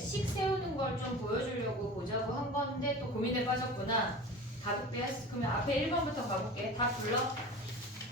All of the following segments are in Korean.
식 세우는 걸 좀 보여주려고 보자고 한 건데 또 고민에 빠졌구나. 가볍게 했어. 그러면 앞에 1번부터 가볼게. 다 불러?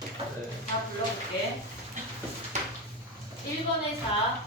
네. 다 불러볼게. 1번에 4,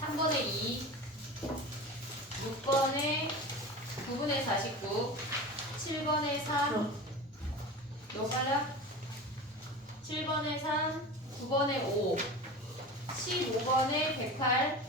3번에 2, 6번에 9분의 49, 7번에 3, 너무 빨라? 7번에 3, 9번에 5, 15번에 108,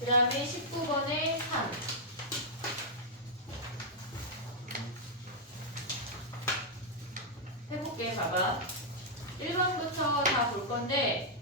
그 다음에 19번에 3. 해볼게. 봐봐. 1번부터 다 볼 건데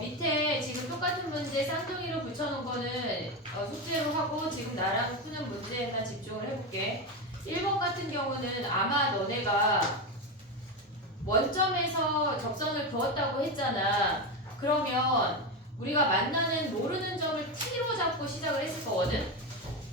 밑에 지금 똑같은 문제 쌍둥이로 붙여놓은 거는 숙제로 하고 지금 나랑 푸는 문제에만 집중을 해볼게. 1번 같은 경우는 아마 너네가 원점에서 접선을 그었다고 했잖아. 그러면 우리가 만나는 모르는 점을 T로 잡고 시작을 했을 거거든.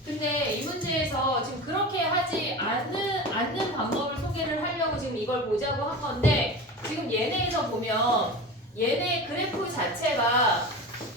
근데 이 문제에서 지금 그렇게 하지 않는 방법을 소개를 하려고 지금 이걸 보자고 한 건데, 지금 얘네에서 보면 얘네 그래프 자체가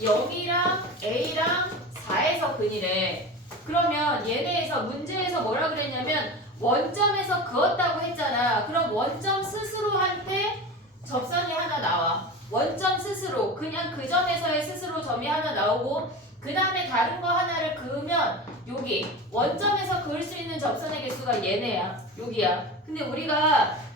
0이랑 A랑 4에서 근이래. 그러면 얘네에서 문제에서 뭐라 그랬냐면 원점에서 그었다고 했잖아. 그럼 원점 스스로한테 접선이 하나 나와. 원점 스스로, 그냥 그 점에서의 스스로 점이 하나 나오고, 그 다음에 다른 거 하나를 그으면 여기 원점에서 그을 수 있는 접선의 개수가 얘네야. 여기야. 근데 우리가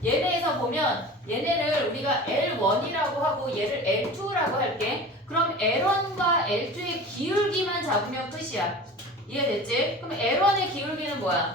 얘네에서 보면 얘네를 우리가 L1이라고 하고 얘를 L2라고 할게. 그럼 L1과 L2의 기울기만 잡으면 끝이야. 이해됐지? 그럼 L1의 기울기는 뭐야?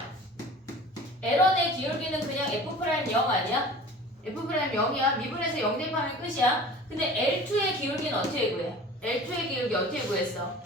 L1의 기울기는 그냥 F'0 아니야? F'0이야. 미분에서 0 대입하면 끝이야. 근데 L2의 기울기는 어떻게 구해? L2의 기울기 어떻게 구했어?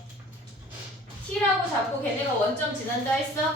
T라고 잡고 걔네가 원점 지난다 했어?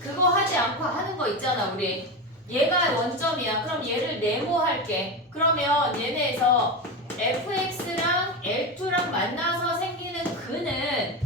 그거 하지 않고 하는 거 있잖아 우리. 얘가 원점이야. 그럼 얘를 네모할게. 그러면 얘네에서 fx랑 L2랑 만나서 생기는 근은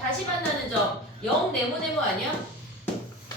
다시 만나는 점 0 네모 아니야?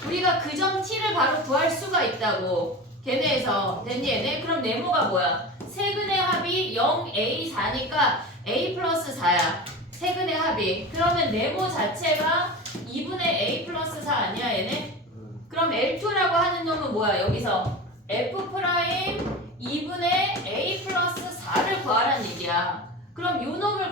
우리가 그 점 T를 바로 구할 수가 있다고. 걔네에서 됐니 얘네? 그럼 네모가 뭐야? 세근의 합이 0a4니까 a 플러스 4야. 세근의 합이. 그러면 네모 자체가 2분의 a 플러스 4 아니야 얘네? 그럼 L2라고 하는 놈은 뭐야? 여기서 f 프라임 2분의 a 플러스 4를 구하라는 얘기야. 그럼 요 놈을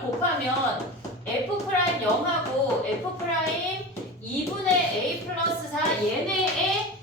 곱하면 f 프라임 0하고 f 프라임 2분의 a 플러스 4 얘네의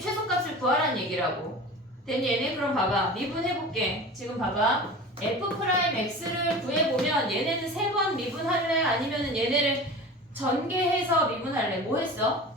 최소값을 구하라는 얘기라고. 됐니 얘네? 그럼 봐봐. 미분해볼게. 지금 봐봐. f 프라임 x를 구해보면 얘네는 3번 미분할래? 아니면은 얘네를 전개해서 미분할래? 뭐 했어?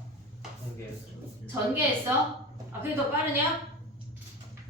전개했어? 아 그게 더 빠르냐?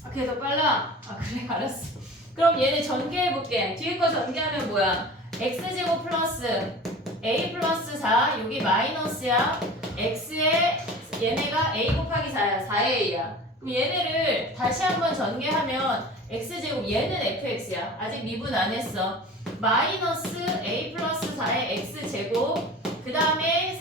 아 그게 더 빨라? 아 그래 알았어. 그럼 얘네 전개해볼게. 뒤에 거 전개하면 뭐야? x제곱 플러스 a 플러스 4 여기 마이너스야. x에 얘네가 a 곱하기 4야. 4a야. 그럼 얘네를 다시 한번 전개하면 x제곱 얘는 fx야. 아직 미분 안 했어. 마이너스 a 플러스 4의 x제곱 그 다음에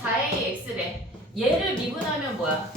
4a x래. 얘를 미분하면 뭐야?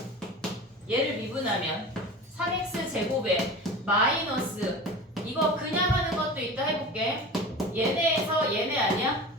얘를 미분하면 3x 제곱에 마이너스 이거 그냥 하는 것도 있다 해볼게. 얘네에서 얘네 아니야?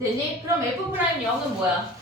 됐니? 그럼 f'0은 뭐야?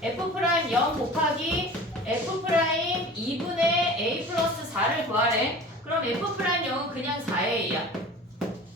f'0 곱하기 f' 2분의 a 플러스 4를 구하래. 그럼 f'0은 그냥 4a야.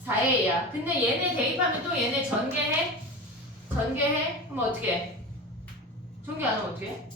4a야. 근데 얘네 대입하면 또 얘네 전개해? 전개해? 그럼 어떻게 해? 전개 안 하면 어떻게 해?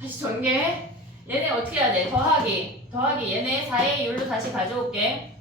다시 전개해? 얘네 어떻게 해야 돼? 더하기 얘네 4a 율로 다시 가져올게.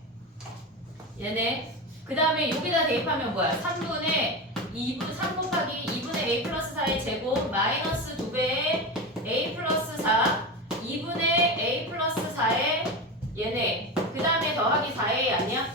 얘네 그 다음에 여기다 대입하면 뭐야? 3 곱하기 2분의 a 플러스 4의 제곱 마이너스 2배의 a 플러스 4 2분의 a 플러스 4의 얘네 그 다음에 더하기 4a 아니야?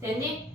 됐니?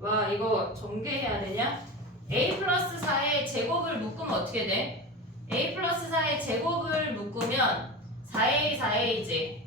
와 이거 전개해야 되냐? a 플러스 4의 제곱을 묶으면 어떻게 돼? a 플러스 4의 제곱을 묶으면 4a 4a지.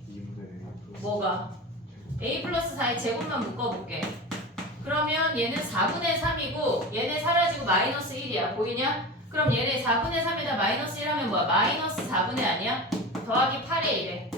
뭐가? a 플러스 4의 제곱만 묶어볼게. 그러면 얘는 4분의 3이고 얘네 사라지고 마이너스 1이야. 보이냐? 그럼 얘네 4분의 3에다 마이너스 1 하면 뭐야? 마이너스 4분의 아니야? 더하기 8에 1에.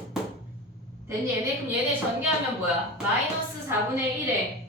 됐니 얘네? 그럼 얘네 전개하면 뭐야? 마이너스 4분의 1에.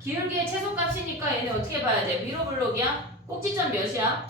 기울기의 최소값이니까 얘네 어떻게 봐야 돼? 위로 블록이야? 꼭지점 몇이야?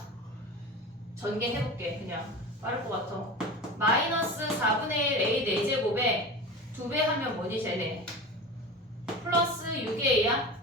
전개해볼게. 그냥 빠를 것 같아. 마이너스 4분의 1 a 4제곱에 2배 하면 뭐니 쟤네? 플러스 6a야?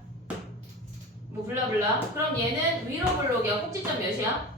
뭐 블라블라. 그럼 얘는 위로 블록이야. 꼭지점 몇이야?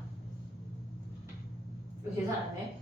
이거 계산 안 해?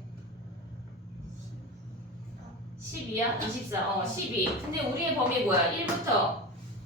12야? 24. 12. 근데 우리의 범위 뭐야? 1부터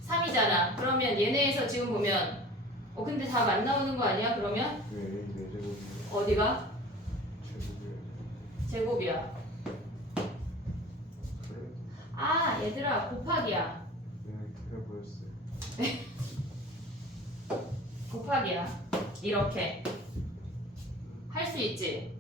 3이잖아. 그러면 얘네에서 지금 보면 근데 답 안 나오는 거 아니야? 그러면? 왜 A 4제곱이야? 어디가? 제곱이야. 제곱이야. 그래? 아 얘들아 곱하기야. 그래 보였어요. 곱하기야. 이렇게 할 수 있지.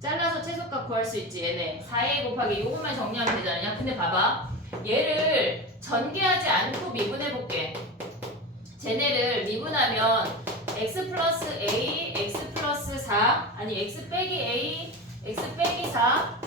잘라서 최소값 구할 수 있지. 얘네 4a 곱하기 요것만 정리하면 되잖아. 근데 봐봐. 얘를 전개하지 않고 미분해볼게. 쟤네를 미분하면 x 플러스 a, x 플러스 4 아니 x 빼기 a, x 빼기 4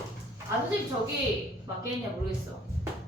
선생님 저기 맞겠냐 모르겠어.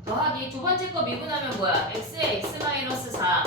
더하기 두 번째 거 미분하면 뭐야? x에 x 마이너스 4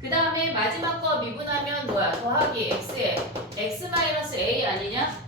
그 다음에 마지막 거 미분하면 뭐야? 더하기 x에 x 마이너스 a 아니냐?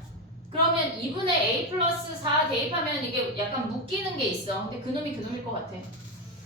그러면 2분의 a 플러스 4 대입하면 이게 약간 묶이는 게 있어. 근데 그놈이 그놈일 것 같아.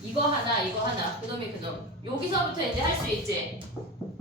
이거 하나, 그놈이 그놈. 여기서부터 이제 할 수 있지.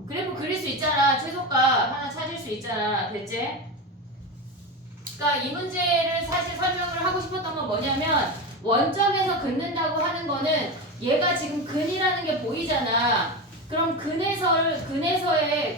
그래프 그릴 수 있잖아. 최소값 하나 찾을 수 있잖아. 됐지? 그러니까 이 문제를 사실 설명을 하고 싶었던 건 뭐냐면 원점에서 긋는다고 하는 거는 얘가 지금 근이라는 게 보이잖아. 그럼 근에서의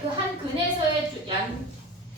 그 한 근에서의 야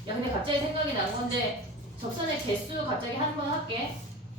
근데 갑자기 생각이 난 건데 접선의 개수 갑자기 한 번 할게.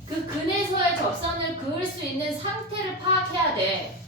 그 근에서의 접선을 그을 수 있는 상태를 파악해야 돼.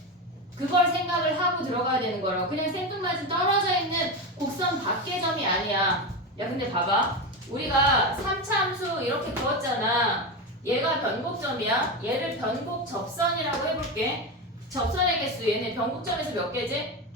그걸 생각을 하고 들어가야 되는 거라고. 그냥 생뚱맞은 떨어져 있는 곡선 밖의 점이 아니야. 야 근데 봐봐. 우리가 3차 함수 이렇게 그었잖아. 얘가 변곡점이야. 얘를 변곡 접선이라고 해볼게. 접선의 개수 얘네 변곡점에서 몇 개지?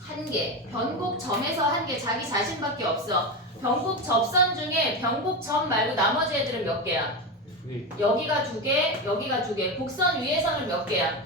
한 개. 변곡점에서 한 개. 자기 자신밖에 없어. 변곡 접선 중에 변곡점 말고 나머지 애들은 몇 개야? 2개. 여기가 2개, 여기가 2개. 곡선 위에서는 몇 개야?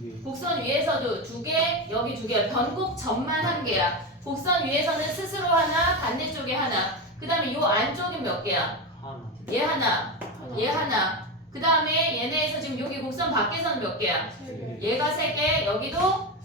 2개. 곡선 위에서도 2개, 여기 2개. 변곡점만 한 개야. 곡선 위에서는 스스로 하나, 반대쪽에 하나. 그 다음에 요 안쪽이 몇 개야? 하나. 얘 하나, 얘 하나. 그 다음에 얘네에서 지금 여기 곡선 밖에서는 몇 개야? 3개. 얘가 3개, 여기도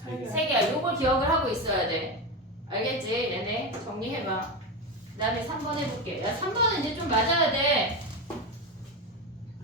세 개. 3개야. 요걸 기억을 하고 있어야 돼. 알겠지? 얘네 정리해봐. 그 다음에 3번 해볼게. 야 3번은 이제 좀 맞아야 돼.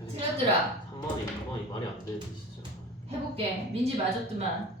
틀렸더라. 3번이 2번이 말이 안 되는데 진짜. 해볼게. 민지 맞았더만.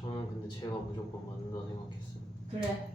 저는 근데 제가 무조건 맞는다 생각했어요. 그래.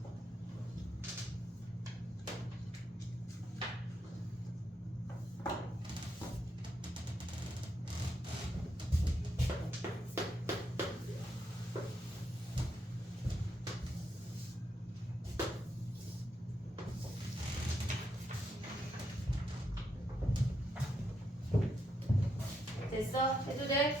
됐어? 해도 돼?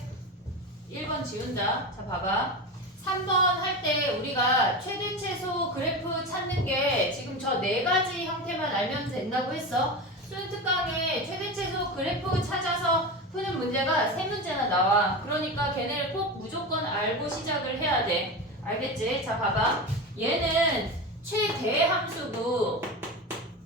1번 지운다. 자 봐봐. 3번 할 때 우리가 최대 최소 그래프 찾는 게 지금 저 4가지 형태만 알면 된다고 했어. 수능 특강에 최대 최소 그래프 찾아서 푸는 문제가 3문제나 나와. 그러니까 걔네를 꼭 무조건 알고 시작을 해야 돼. 알겠지? 자 봐봐. 얘는 최대 함수고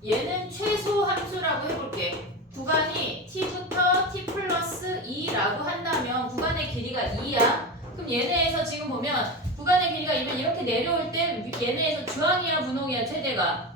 얘는 최소 함수라고 해볼게. 구간이 t부터 t 플러스 2라고 한다면 구간의 길이가 2야. 그럼 얘네에서 지금 보면 구간의 길이가 2면 이렇게 내려올 때 얘네에서 주항이야 분홍이야 최대가?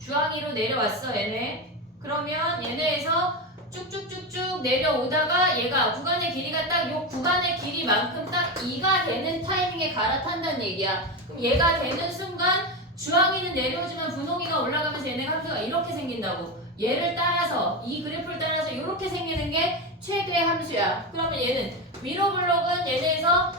주항이로 내려왔어 얘네. 그러면 얘네에서 쭉쭉쭉쭉 내려오다가 얘가 구간의 길이가 딱 요 구간의 길이만큼 딱 2가 되는 타이밍에 갈아탄다는 얘기야. 그럼 얘가 되는 순간 주항이는 내려오지만 분홍이가 올라가면서 얘네가 함수가 이렇게 생긴다고. 얘를 따라서 이 그래프를 따라서 이렇게 생기는 게 최대 함수야. 그러면 얘는 위로 블록은 얘네에서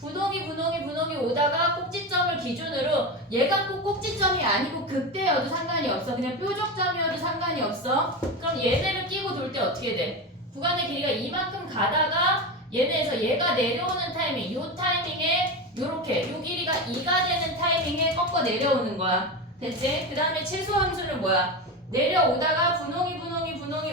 분홍이 오다가 꼭지점을 기준으로 얘가 꼭 꼭지점이 아니고 극대여도 상관이 없어. 그냥 뾰족점이어도 상관이 없어. 그럼 얘네를 끼고 돌 때 어떻게 돼? 구간의 길이가 이만큼 가다가 얘네에서 얘가 내려오는 타이밍, 요 타이밍에 요렇게 요 길이가 2가 되는 타이밍에 꺾어 내려오는 거야. 됐지? 그 다음에 최소 함수는 뭐야? 내려오다가 분홍이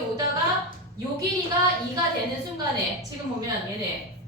오다가 요 길이가 2가 되는 순간에 지금 보면 얘네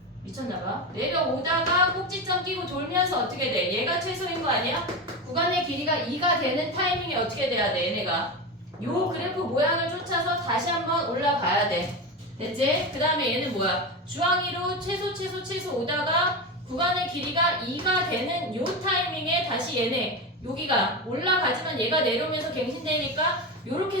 미쳤나봐. 내려오다가 꼭지점 끼고 돌면서 어떻게 돼? 얘가 최소인 거 아니야? 구간의 길이가 2가 되는 타이밍에 어떻게 돼야 돼? 얘네가 요 그래프 모양을 쫓아서 다시 한번 올라가야 돼. 됐지? 그 다음에 얘는 뭐야? 주황이로 최소 오다가 구간의 길이가 2가 되는 요 타이밍에 다시 얘네 여기가 올라가지만 얘가 내려오면서 갱신되니까 요렇게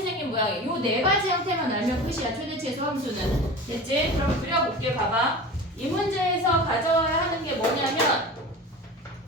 생긴 모양이야. 요 네 가지 형태만 알면 끝이야. 최대 최소 함수는. 됐지? 그럼 그려볼게. 봐봐. 이 문제에서 가져와야 하는 게 뭐냐면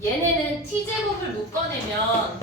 얘네는 t제곱을 묶어내면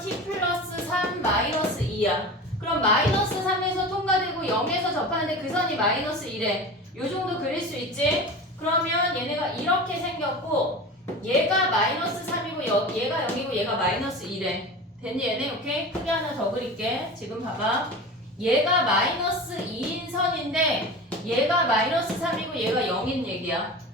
t 플러스 3 마이너스 2야. 그럼 마이너스 3에서 통과되고 0에서 접하는데 그 선이 마이너스 1에 요 정도 그릴 수 있지? 그러면 얘네가 이렇게 생겼고 얘가 마이너스 3이고 얘가 0이고 얘가 마이너스 1에 됐니 얘네? 오케이? 크게 하나 더 그릴게. 지금 봐봐. 얘가 마이너스 2인 선인데 얘가 마이너스 3이고 얘가 0인 얘기야.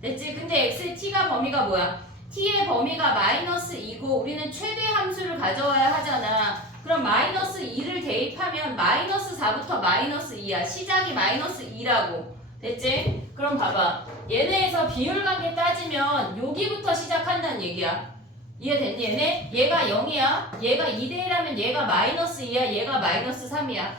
됐지? 근데 x의 t가 범위가 뭐야? t의 범위가 마이너스 2고 우리는 최대 함수를 가져와야 하잖아. 그럼 마이너스 2를 대입하면 마이너스 4부터 마이너스 2야. 시작이 마이너스 2라고. 됐지? 그럼 봐봐. 얘네에서 비율관계 따지면 여기부터 시작한다는 얘기야. 이해됐니 얘네? 얘가 0이야. 얘가 2대1하면 얘가 마이너스 2야. 얘가 마이너스 3이야.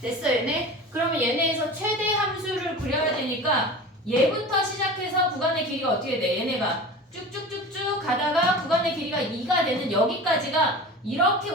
됐어 얘네? 그러면 얘네에서 최대 함수를 그려야 되니까 얘부터 시작해서 구간의 길이가 어떻게 돼? 얘네가 쭉쭉쭉쭉 가다가 구간의 길이가 2가 되는 여기까지가 이렇게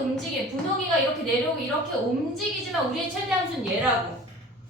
분홍이가 이렇게 내려오고 이렇게 움직이지만 우리의 최대 함수는 얘라고.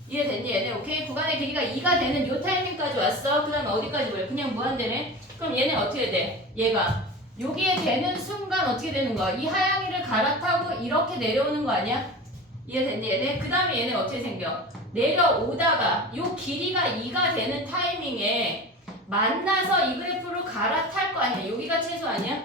이해됐니 얘네? 오케이? 구간의 길이가 2가 되는 요 타이밍까지 왔어. 그 다음에 어디까지 보여? 그냥 무한대네. 그럼 얘네 어떻게 돼? 얘가 여기에 되는 순간 어떻게 되는 거야? 이 하양이를 갈아타고 이렇게 내려오는 거 아니야? 이해됐니 얘네? 그 다음에 얘네 어떻게 생겨? 내려오다가 요 길이가 2가 되는 타이밍에 만나서 이 그래프를 갈아탈 거 아니야? 여기가 최소 아니야?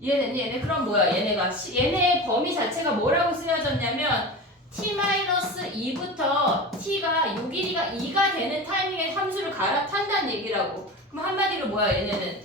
이해됐니 얘네? 그럼 뭐야 얘네가 얘네의 범위 자체가 뭐라고 쓰여졌냐면 t-2부터 t가 요 길이가 2가 되는 타이밍에 함수를 갈아탄다는 얘기라고. 그럼 한마디로 뭐야 얘네는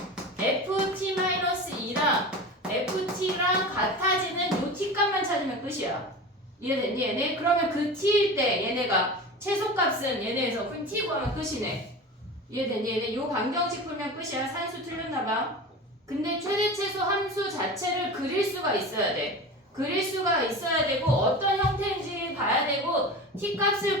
ft-2랑 ft랑 같아지는 요 t값만 찾으면 끝이야. 이해됐니 얘네? 그러면 그 t일 때 얘네가 최소값은 얘네에서 그럼 t 구하면 끝이네. 이해됐니 얘네? 요 방정식 풀면 끝이야. 산수 틀렸나봐. 근데 최대 최소 함수 자체를 그릴 수가 있어야 돼. 그릴 수가 있어야 되고 어떤 형태인지 봐야 되고 t값을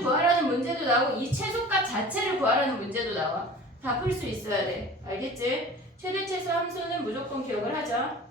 구하라는 문제도 나오고 이 최소값 자체를 구하라는 문제도 나와. 다 풀 수 있어야 돼. 알겠지? 최대 최소 함수는 무조건 기억을 하자.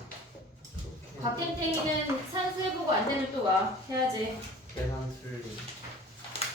곽템탱이는 산수 해보고 안 되면 또 와. 해야지. 계산 틀림.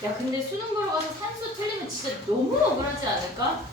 야 근데 수능 보러 가서 산수 틀리면 진짜 너무 억울하지 않을까?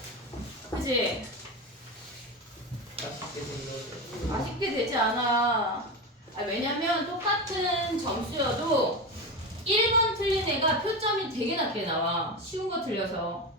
그치? 아쉽게 생겼네. 아쉽게 되지 않아. 왜냐면 똑같은 점수여도 1번 틀린 애가 표점이 되게 낮게 나와. 쉬운 거 틀려서.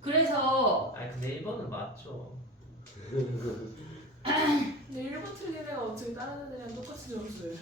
그래서 아니 근데 1번은 맞죠. 근데 1번 틀린 애가 어떻게 다른 애랑 똑같은 점수예요?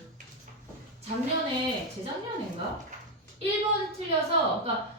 작년에 재작년인가? 1번 틀려서 그러니까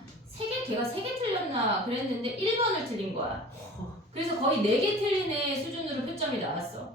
걔가 3개 틀렸나 그랬는데 1번을 틀린 거야. 그래서 거의 4개 틀린 애 수준으로 표점이 나왔어.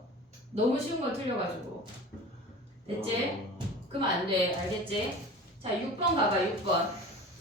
너무 쉬운 걸 틀려가지고. 됐지? 그러면 안 돼. 알겠지? 자 6번 봐봐 6번.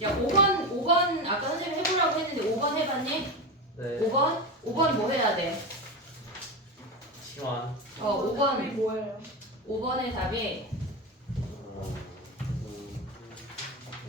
야 5번 아까 선생님 해보라고 했는데 5번 해봤니? 네. 5번 뭐 해야 돼? 시완. 5번. 답이 뭐예요? 5번의 답이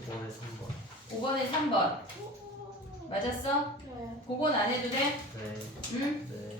5번에 3번. 5번에 3번. 맞았어? 네. 그건 안 해도 돼? 네. 응? 네.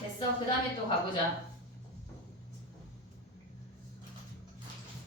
됐어. 그 다음에 또 가보자.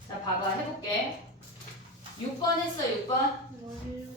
자, 봐봐. 해볼게. 6번 했어, 6번? 뭐예요?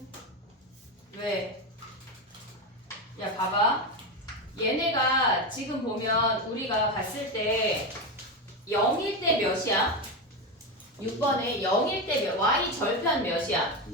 왜? 야, 봐봐. 얘네가 지금 보면 우리가 봤을 때 0일 때 몇이야? 6번에 0일 때 몇? y 절편 몇이야?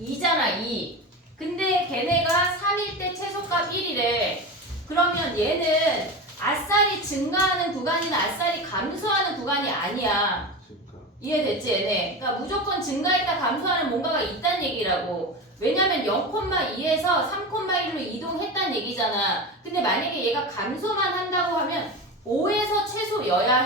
2잖아 2. 근데 걔네가 3일 때 최소값 1이래. 그러면 얘는 아싸리 증가하는 구간이나 아싸리 감소하는 구간이 아니야. 그러니까 이해됐지 얘네? 그러니까 무조건 증가했다 감소하는 뭔가가 있다는 얘기라고. 왜냐면 0,2에서 3,1로 이동했다는 얘기잖아. 근데 만약에 얘가 감소만 한다고 하면 5에서 최소여야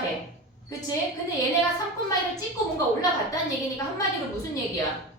해. 그치? 근데 얘네가 3,1을 찍고 뭔가 올라갔다는 얘기니까 한마디로 무슨 얘기야?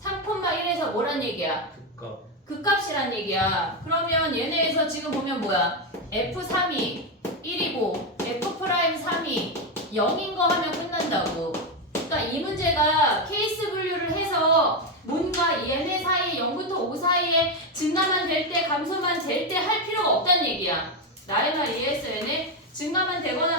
3,1에서 뭐란 얘기야? 그니까 극값이란 얘기야. 그러면 얘네에서 지금 보면 뭐야? F3이 1이고 F'3이 0인 거 하면 끝난다고. 그러니까 이 문제가 케이스 분류를 해서 뭔가 얘네 사이 0부터 5 사이에 증가만 될 때 감소만 될 때 할 필요가 없다는 얘기야. 나의 말 이해했어 얘네? 증가만 되거나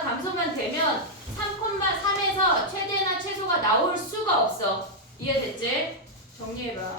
감소만 되면 3,3에서 최대나 최소가 나올 수가 없어. 이해됐지? 정리해봐.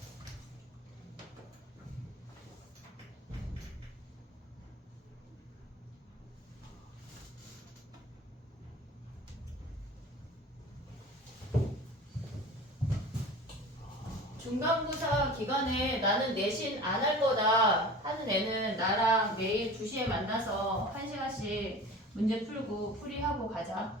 중간고사 기간에 나는 내신 안 할 거다 하는 애는 나랑 내일 2시에 만나서 1시간씩 문제 풀고 풀이하고 가자.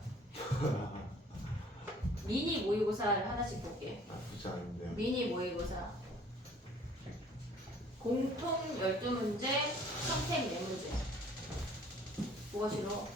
미니 모의고사를 하나씩 볼게. 나쁘지 않은데요. 미니 모의고사. 공통 12문제, 선택 4문제. 뭐가 싫어?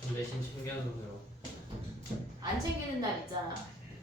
전 대신 챙겨주세요. 안 챙기는 날 있잖아.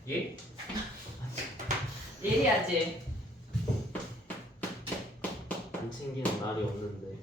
예? 예리하지? 안 챙기는 날이 없는데.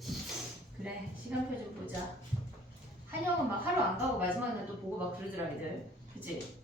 그래, 시간표 좀 보자. 한영은 막 하루 안 가고 마지막 날 또 보고 막 그러더라 애들. 그치?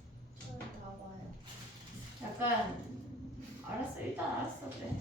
나와요. 약간 알았어, 일단 알았어. 그래.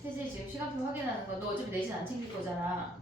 태지 지금 시간표 확인하는 거. 너 어차피 내신 안 챙길 거잖아.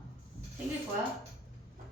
챙길 거야?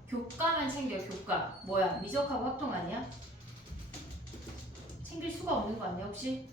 교과만 챙겨. 교과 뭐야? 미적하고 합동 아니야? 챙길 수가 없는 거 아니야 혹시?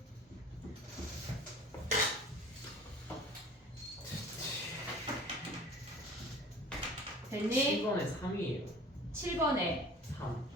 됐니? 7번에 3이에요. 7번에 3.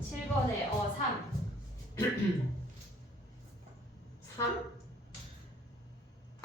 7번에 3. 3?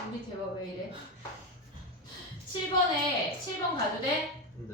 우리 대화 왜 이래? 7번에 7번 가도 돼? 네.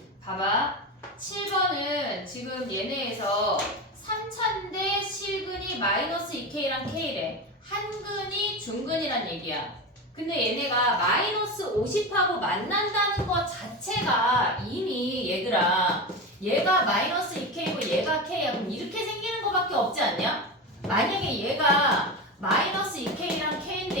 봐봐. 7번은 지금 얘네에서 3차인데 실근이 마이너스 2K랑 K래. 한근이 중근이란 얘기야. 근데 얘네가 마이너스 50하고 만난다는 것 자체가 이미 얘들아 얘가 마이너스 2K고 얘가 K야. 그럼 이렇게 생기는 거밖에 없지 않냐? 만약에 얘가 마이너스 2K랑 K인데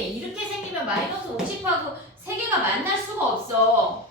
이렇게 생기면 마이너스 50하고 세 개가 만날 수가 없어.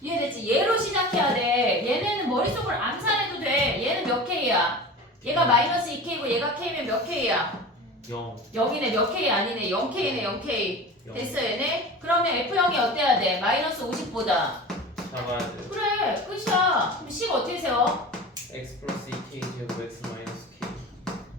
이해됐지? 얘로 시작해야 돼. 얘네는 머릿속을 암산해도 돼. 얘는 몇 K야? 얘가 마이너스 2K고 얘가 K면 몇 K야? 0. 0이네. 몇 K 아니네. 0K네. 0K. 0. 됐어 얘네? 그러면 F형이 어때야 돼? 마이너스 50보다. 잡아야 돼. 그래. 끝이야. 그럼 C가 어떻게 세워? x 플러스 2k 제곱 x 마이너스 k.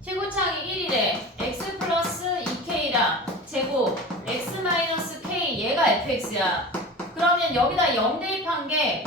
최고창이 1이래. X 플러스 2K랑 제곱 X 마이너스 K 얘가 fx야. 그러면 여기다 0 대입한 게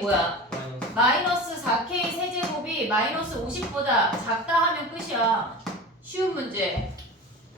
뭐야? 마이너스 4K 세제곱이 마이너스 50보다 작다 하면 끝이야. 쉬운 문제.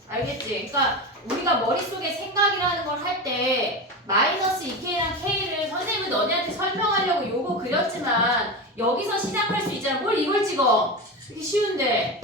알겠지? 그러니까 우리가 머릿속에 생각이라는 걸 할 때 마이너스 2K랑 K를 선생님은 너네한테 설명하려고 요거 그렸지만 여기서 시작할 수 있잖아. 뭘 이걸 찍어? 이게 쉬운데.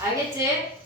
알겠지?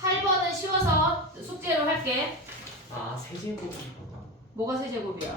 8번은 쉬워서 숙제로 할게. 아, 세제곱이구나. 뭐가 세제곱이야?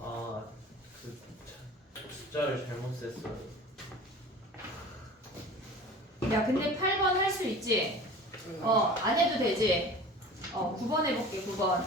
아, 그 숫자를 잘못 썼어요. 야 근데 8번 할 수 있지? 안 해도 되지? 9번 해볼게 9번.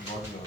이번이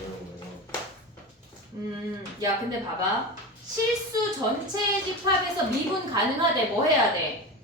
어려워요. 야 근데 봐봐. 실수 전체 집합에서 미분 가능하대. 뭐 해야 돼?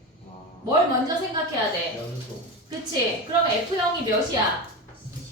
뭘 먼저 생각해야 돼? 연속. 그치? 그럼 F형이 몇이야?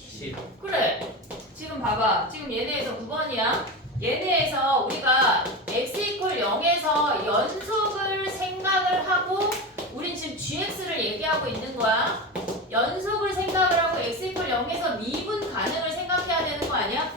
10. 그래. 지금 봐봐. 지금 얘네에서 9번이야. 얘네에서 우리가 x = 0에서 연속을 생각을 하고 우린 지금 gx를 얘기하고 있는 거야. 연속을 생각을 하고 x 이퀄 0에서 미분 가능을 생각해야 되는 거 아니야?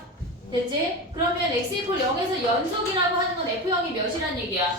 됐지? 그러면 x 이퀄 0에서 연속이라고 하는 건 f0이 몇이란 얘기야?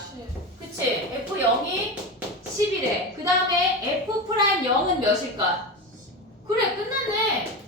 그치? f0이 10이래. 그 다음에 f'0은 몇일까? 그래, 끝났네.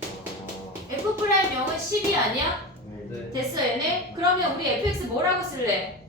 f'0은 10이 아니야? 네. 됐어, 얘네? 그러면 우리 fx 뭐라고 쓸래?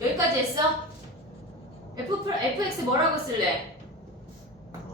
여기까지 했어? fx 뭐라고 쓸래?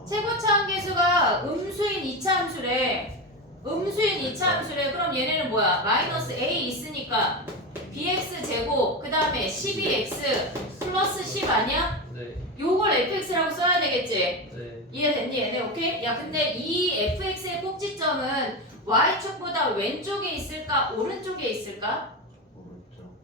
최고차 함계수가 음수인 2차 함수래. 음수인 2차 함수래. 그럼 얘네는 뭐야? 마이너스 a 있으니까 bx 제곱 그 다음에 12x 플러스 10 아니야? 네. 요걸 fx라고 써야 되겠지? 네. 이해됐니 얘네? 오케이? 야 근데 이 fx의 꼭지점은 y축보다 왼쪽에 있을까? 오른쪽에 있을까? 오른쪽.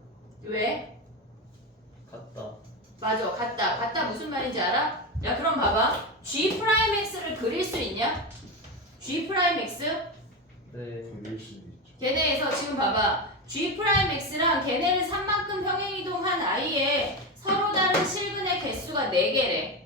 왜? 같다. 맞아, 같다. 같다 무슨 말인지 알아? 야 그럼 봐봐. G'X를 그릴 수 있냐? G'X? 네. 그릴 수도 있죠. 걔네에서 지금 봐봐. G'X랑 걔네를 3만큼 평행이동한 아이의 서로 다른 실근의 개수가 4개래.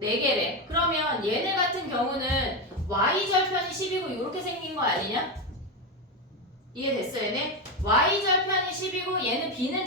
4개래. 그러면 얘네 같은 경우는 Y절편이 10이고 이렇게 생긴 거 아니냐? 이해됐어 얘네? Y절편이 10이고 얘는 B는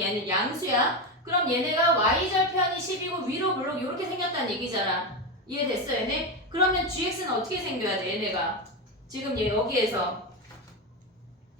얘는 양수야. 그럼 얘네가 Y절편이 10이고 위로 블록 이렇게 생겼다는 얘기잖아. 이해됐어 얘네? 그러면 GX는 어떻게 생겨야 돼 얘네가? 지금 얘 여기에서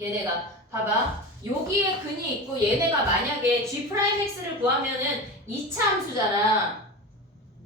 얘네가 봐봐. 여기에 근이 있고 얘네가 만약에 G'X를 구하면은 2차 함수잖아.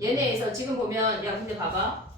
얘네에서 지금 보면 야 근데 봐봐.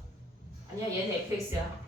아니야 얘네 fx야.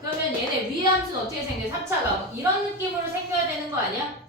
그러면 얘네 위의 함수는 어떻게 생겨? 3차가 이런 느낌으로 생겨야 되는 거 아니야?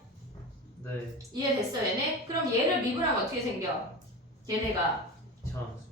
네. 이해됐어 얘네? 그럼 얘를 미분하면 어떻게 생겨? 얘네가 차함수.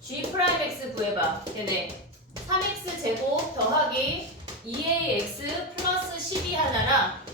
G'X 구해봐. 얘네 3x 제곱 더하기 2ax 플러스 12 하나랑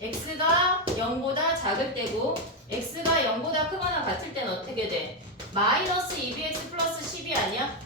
x가 0보다 작을 때고 x가 0보다 크거나 같을 때는 어떻게 돼? 마이너스 2bx 플러스 10이 아니야?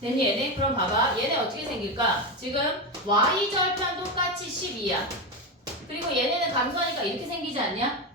됐니 얘네? 그럼 봐봐. 얘네 어떻게 생길까? 지금 y절편 똑같이 12야. 그리고 얘네는 감소하니까 이렇게 생기지 않냐?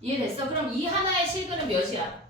이해됐어? 그럼 이 하나의 실근은 몇이야?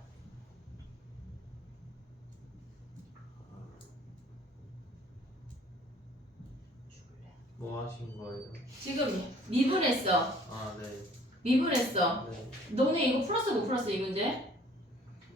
뭐 하신 거예요? 지금 미분했어. 아, 네. 미분했어. 네. 너네 이거 풀었어 못 풀었어 이 문제?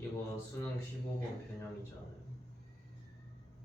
이거 수능 15번 변형이잖아요.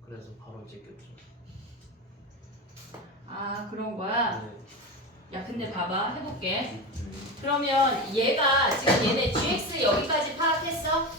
그래서 바로 찍혔죠. 아 그런 거야? 네. 야 근데 봐봐 해볼게. 그러면 얘가 지금 얘네 gx 여기까지 파악했어?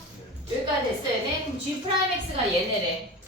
여기까지 됐어 얘네? 그럼 g'x가 얘네래.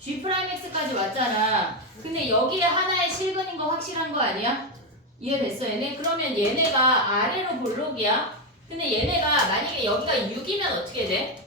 g'x까지 왔잖아. 근데 여기에 하나의 실근인 거 확실한 거 아니야? 이해됐어 얘네? 그러면 얘네가 아래로 볼록이야. 근데 얘네가 만약에 여기가 6이면 어떻게 돼?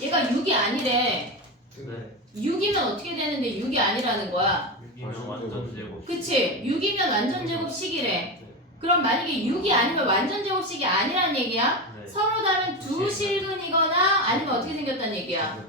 얘가 6이 아니래. 네. 6이면 어떻게 되는데 6이 아니라는 거야. 6이면 완전 제곱. 그치? 6이면 완전 제곱식이래. 네. 그럼 만약에 6이 아니면 완전 제곱식이 아니라는 얘기야? 네. 서로 다른 두 실근이거나 아니면 어떻게 생겼다는 얘기야?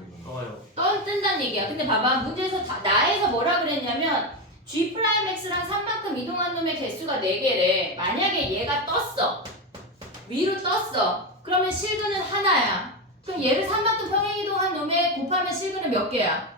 떠요. 뜬다는 얘기야. 근데 봐봐. 문제에서 나에서 뭐라 그랬냐면 G'X랑 3만큼 이동한 놈의 개수가 4개래. 만약에 얘가 떴어. 위로 떴어. 그러면 실근은 하나야. 그럼 얘를 3만큼 평행 이동한 놈에 곱하면 실근은 몇 개야?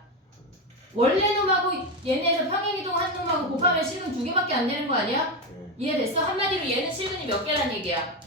원래 놈하고 얘네에서 평행 이동한 놈하고 곱하면 실근 2개밖에 안 되는 거 아니야? 이해됐어? 한마디로 얘는 실근이 몇 개란 얘기야?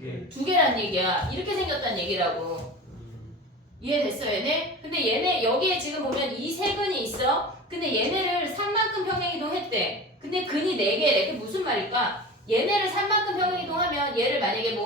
2개. 2개란 얘기야. 이렇게 생겼다는 얘기라고. 이해됐어 얘네? 근데 얘네 여기에 지금 보면 이 세 근이 있어. 근데 얘네를 3만큼 평행이동했대. 근데 근이 4개래. 그게 무슨 말일까? 얘네를 3만큼 평행이동하면 얘를 만약에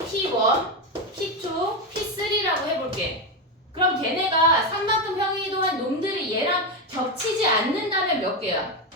P1, P2, P3라고 해볼게. 그럼 걔네가 3만큼 평행이동한 놈들이 얘랑 겹치지 않는다면 몇 개야?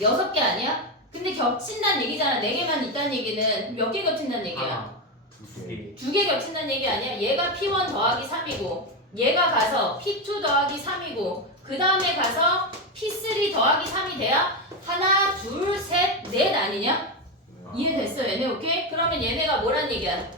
6개 아니야? 근데 겹친다는 얘기잖아. 4개만 있다는 얘기는 몇 개 겹친다는 얘기야? 하나. 2개. 2개 겹친다는 얘기 아니야? 얘가 P1 더하기 3이고 얘가 가서 P2 더하기 3이고 그 다음에 가서 P3 더하기 3이 돼야 하나, 둘, 셋, 넷 아니냐? 이해됐어 얘네 오케이? 그러면 얘네가 뭐란 얘기야?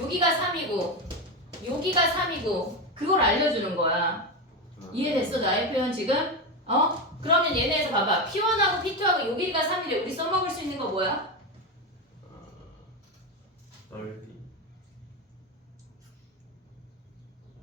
여기가 3이고 여기가 3이고 그걸 알려주는 거야. 이해됐어 나의 표현 지금? 그러면 얘네에서 봐봐. P1하고 P2하고 요 길이가 3이래. 우리 써먹을 수 있는 거 뭐야? 넓이.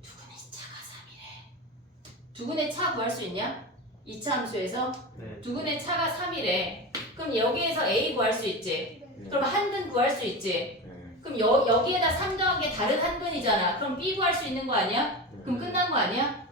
두근의 차가 3이래. 두근의 차 구할 수 있냐? 2차 함수에서 네. 두근의 차가 3이래. 그럼 여기에서 A 구할 수 있지. 네. 그럼 한근 구할 수 있지. 네. 그럼 여기에다 3 더한 게 다른 한근이잖아. 그럼 B 구할 수 있는 거 아니야? 그럼 끝난 거 아니야?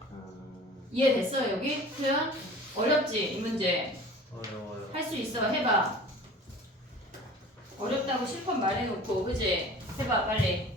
이해됐어요 여기? 표현? 어렵지 이 문제. 어려워요. 할 수 있어. 해봐. 어렵다고 실컷 말해놓고 그지? 해봐 빨리.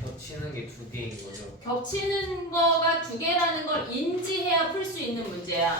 겹치는 게 두 개인 거죠. 겹치는 거가 두 개라는 걸 인지해야 풀 수 있는 문제야.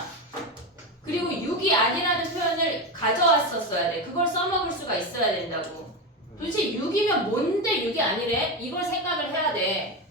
그리고 6이 아니라는 표현을 가져왔었어야 돼. 그걸 써먹을 수가 있어야 된다고. 도대체 6이면 뭔데 6이 아니래? 이걸 생각을 해야 돼.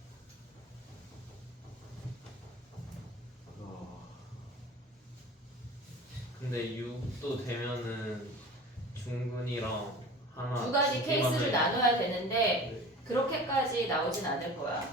근데 6도 되면은 중근이랑 하나 두 가지 두 개만 케이스를 해. 나눠야 되는데 네. 그렇게까지 나오진 않을 거야.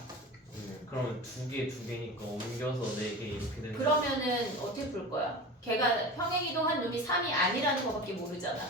그러면 두 개니까 옮겨서 4개 이렇게 되는. 그러면은 어떻게 풀 거야? 걔가 평행이동한 놈이 3이 아니라는 거밖에 모르잖아.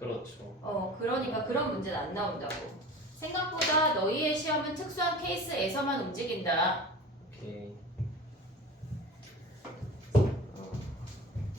그렇죠. 그러니까 그런 문제는 안 나온다고. 생각보다 너희의 시험은 특수한 케이스에서만 움직인다. 오케이.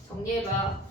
정리해봐.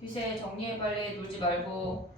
휴세 정리해 빨리 놀지 말고.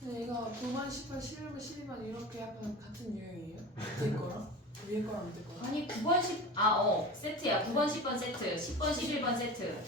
근데 이거 9번, 10번, 11번, 12번 이렇게 약간 같은 유형이에요? 밑에 거랑? 위에 거랑 밑에 거랑? 아니 9번 10 세트야. 9번 10번 세트 10번 11번 세트.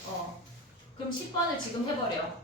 그럼 10번을 지금 해버려.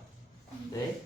네?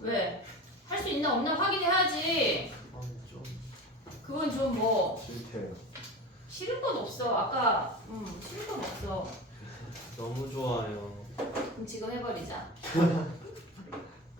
왜? 할 수 있나 없나 확인해야지. 좀 그건 좀 뭐 싫대요. 싫은 건 없어. 아까 싫은 건 없어. 너무 좋아요. 그럼 지금 해버리자.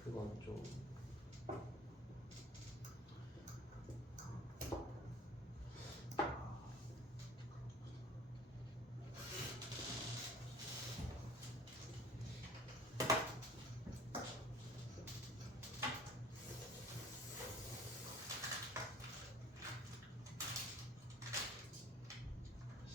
그건 좀.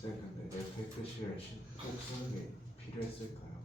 쌤 근데 FX 시간에 꼭 쓰는 게 필요했을까요?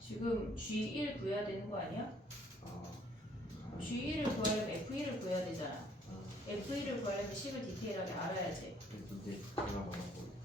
지금 G1 구해야 되는 거 아니야? G1을 구하려면 F1을 구해야 되잖아. F1을 구하려면 식을 디테일하게 알아야지. 이제 그나마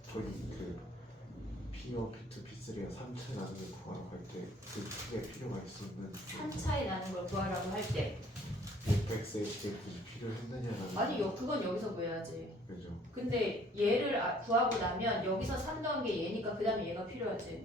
저기 그 P1, P2, P3가 3차 나는 걸 구하러 갈 때 그 크게 필요가 있었는 3차에 나는 걸 구하라고 할 때. FX, HD에 굳이 필요했느냐라는. 아니 그건 여기서 구해야지. 그죠. 근데 얘를 구하고 나면 여기서 3 더한 게 얘니까 그 다음에 얘가 필요하지.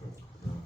그렇구나.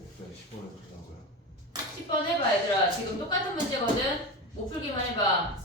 일단 10번에 들어가고요. 10번 해봐 얘들아. 지금 똑같은 문제거든. 못 풀기만 해봐.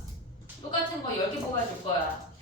똑같은 거 10개 뽑아줄 거야.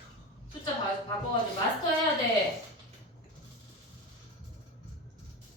숫자 바꿔가지고 마스터 해야 돼.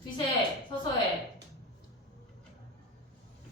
비세 서서 해.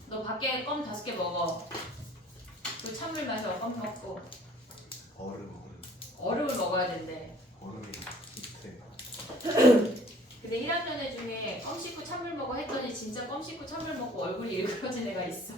너 밖에 껌 5개 먹어. 그리고 찬물 마셔. 껌 먹고. 얼음을 먹어야 된대. 얼음이 밑에. 근데 1학년 애 중에 껌 씹고 찬물 먹어 했더니 진짜 껌 씹고 찬물 먹고 얼굴이 일그러진 애가 있어.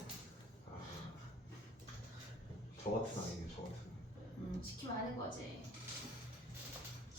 저 같은 아이네, 저 같은. 시키면 하는 거지.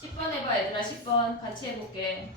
10번 해봐 얘들아. 10번 같이 해볼게.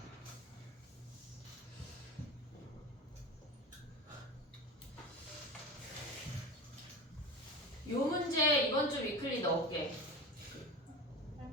요 문제 이번 주 위클리 넣을게.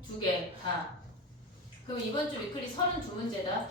2개 다. 그럼 이번 주 위클리 32문제다.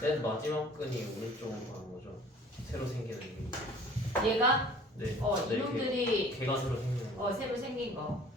맨 마지막 끈이 오른쪽으로 가는 거죠. 새로 생기는 게. 얘가 네. 이놈들이 개가 새로 생기는 거. 새로 생긴 거.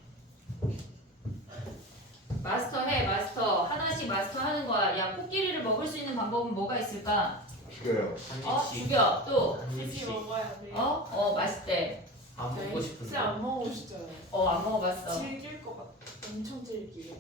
마스터 해 마스터. 하나씩 마스터 하는 거야. 야 코끼리를 먹을 수 있는 방법은 뭐가 있을까? 죽여요. 한 입씩. 죽여. 또 한 굳이 입씩. 먹어야 돼. 맛있대. 안 먹고 싶은데. 진짜 안 먹어보시잖아요. 안 먹어봤어. 질길 것 같아. 엄청 질기게.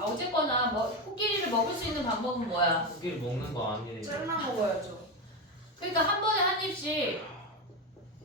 어쨌거나 코끼리를 먹을 수 있는 방법은 뭐야? 고기를 먹는 거 아니에요. 짤만 먹어야죠. 그러니까 한 번에 한 입씩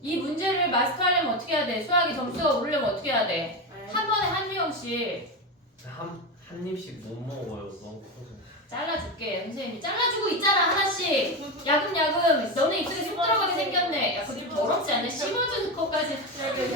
이 문제를 마스터하려면 어떻게 해야 돼? 수학의 점수가 오르려면 어떻게 해야 돼? 한 번에 한 유형씩 한 입씩 못 먹어요. 너무 커서. 잘라줄게. 선생님이 잘라주고 있잖아 하나씩. 야금야금. 너네 입술에 쏙 들어가게 생겼네. 야 그거 좀 더럽지 않냐? 씹어주는 것까지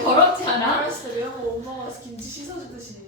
더럽지 않아? 알았어 매운 거못 먹어서 김치 씻어주듯이.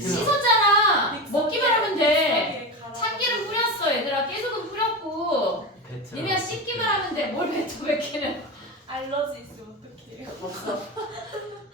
씻었잖아. 먹기만 하면 돼. 믹서기에 갈아. 참기름 뿌렸어 얘들아. 깨소금 뿌렸고. 니네가 씻기만 하면 돼. 뭘 뱉어 뱉기는. 알러지 있으면 어떡해요?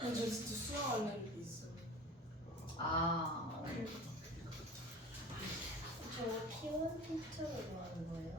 저 진짜 수학 알레르기 있어. 아. 저 T1 피처를 좋아하는 거예요?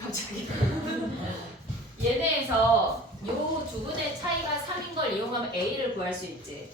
갑자기. 얘네에서 요 두 분의 차이가 3인 걸 이용하면 A를 구할 수 있지.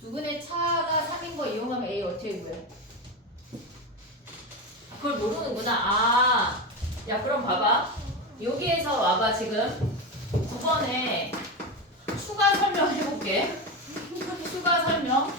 두 분의 차가 3인 걸 이용하면 A 어떻게 구해? 그걸 모르는구나. 아, 야 그럼 봐봐. 여기에서 와봐 지금 9번에 추가 설명해볼게. 추가 설명.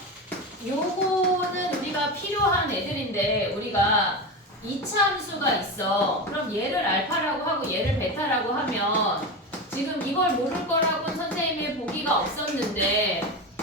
요거는 우리가 필요한 애들인데 우리가 이차함수가 있어. 그럼 얘를 알파라고 하고 얘를 베타라고 하면 지금 이걸 모를 거라고는 선생님이 보기가 없었는데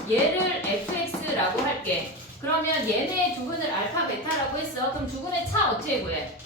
얘를 fx라고 할게. 그러면 얘네 두근을 알파 베타라고 했어. 그럼 두근의 차 어떻게 구해?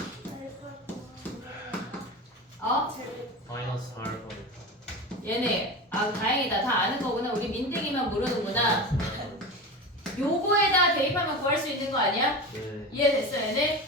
어? 마이너스 알파. 얘네 아 다행이다. 다 아는 거구나. 우리 민댕이만 모르는구나. 요거에다 대입하면 구할 수 있는 거 아니야? 네. 이해됐어 얘네?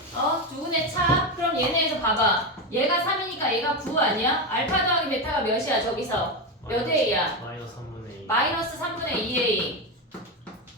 두근의 차? 그럼 얘네에서 봐봐. 얘가 3이니까 얘가 9 아니야? 알파 더하기 베타가 몇이야 저기서? 몇 A야? 마이너스 3분의 2. 마이너스 3분의 2A.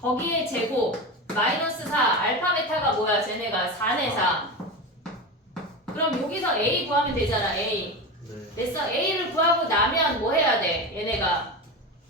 거기에 제곱 마이너스 4. 알파 베타가 뭐야? 쟤네가 4네 4. 그럼 여기서 A 구하면 되잖아. A. 네. 됐어. A를 구하고 나면 뭐 해야 돼?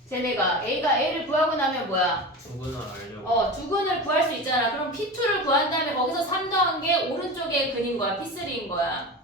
쟤네가 A가 A를 구하고 나면 뭐야? 두근을 알려고. 두근을 구할 수 있잖아. 그럼 P2를 구한 다음에 거기서 3 더한 게 오른쪽에 근인 거야. P3인 거야.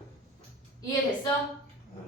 이해됐어? 네.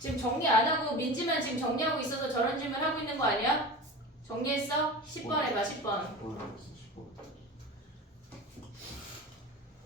지금 정리 안 하고 민지만 지금 정리하고 있어서 저런 질문 하고 있는 거 아니야? 정리했어? 10번 해봐 10번.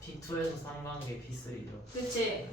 P2에서 상관계 P3죠. 그치?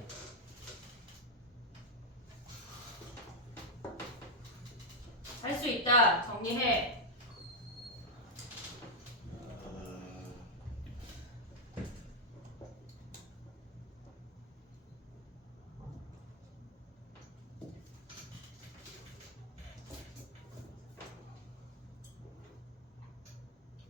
할 수 있다. 정리해.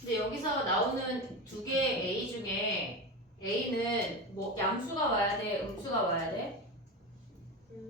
근데 여기서 나오는 두 개의 A 중에 A는 뭐 양수가 와야 돼? 음수가 와야 돼?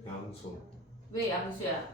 양수 왜 양수야?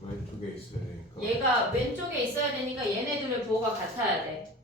왼쪽에 있어야 되니까. 얘가 왼쪽에 있어야 되니까 얘네들의 부호가 같아야 돼.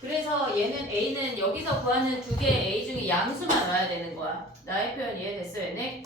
그래서 얘는 A는 여기서 구하는 두 개의 A 중에 양수만 와야 되는 거야. 나의 표현 이해됐어 얘네?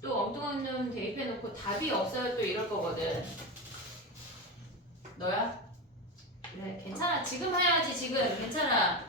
또 엉뚱한 놈 대입해놓고 답이 없어요 또 이럴 거거든. 너야? 그래 괜찮아. 지금 해야지 지금. 괜찮아.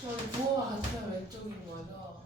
저희 부호가 같으면 왼쪽인 거죠?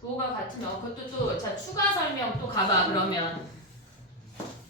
부호가 같으면 그것도 또 자 추가 설명 또 가봐. 그러면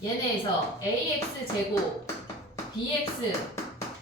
얘네에서 ax 제곱 bx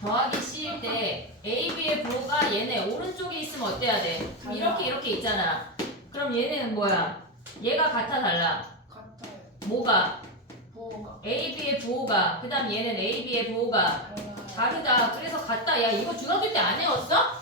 더하기 c일 때 a, b의 부호가 얘네 오른쪽에 있으면 어때야 돼? 달라. 이렇게 있잖아. 그럼 얘네는 뭐야? 얘가 같아 달라? 같아요. 뭐가? 부호가 a, b의 부호가. 그 다음 얘는 a, b의 부호가 달라요. 다르다. 그래서 같다. 야 이거 중학교 때 안 외웠어?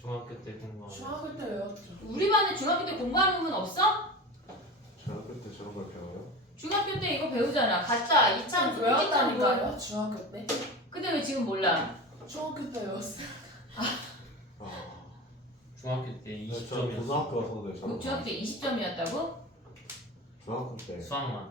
중학교 때 공부하고. 중학교 때 외웠죠. 우리 반에 중학교 때 공부하는 부분 없어? 중학교 때 저런 걸 배워요? 중학교 때 이거 배우잖아. 같다. 이참 외웠다니까요? 중학교 때? 근데 왜 지금 몰라? 중학교 때 외웠어요. 중학교 때 저 20점이었어. 고등학교 가서도 저거 중학교 때 20점이었다고? 중학교 때 수학만.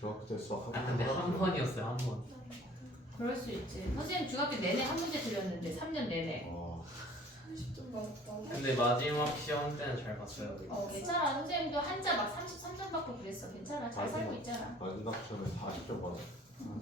중학교 때 수학 아 근데 한 번이었어요 한 번. 그럴 수 있지. 선생님 중학교 내내 한 문제 틀렸는데 3년 내내. 30점 맞았다고? 근데 마지막 시험 때는 잘 봤어요. 괜찮아. 선생님도 한자 막 33점 받고 그랬어. 괜찮아. 잘 살고 있잖아. 마지막 시험에 40점 받았어.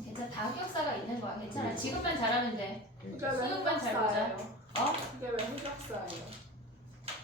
괜찮아. 다 흑역사가 있는 거야. 괜찮아. 지금만 잘하면 돼. 그게 왜 수능만 잘 흑역사예요? 어? 그게 왜 흑역사예요?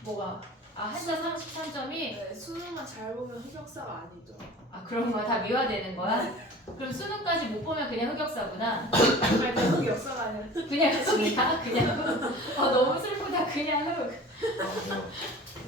뭐가? 아 한자 33점이? 네, 수능만 잘 보면 흑역사가 아니죠. 아 그런 거야? 다 미화되는 거야? 그럼 수능까지 못 보면 그냥 흑역사구나. 정말 그 흑역사가 아니라 그냥 흑이야? 그냥 흑. 너무 슬프다. 그냥 흑.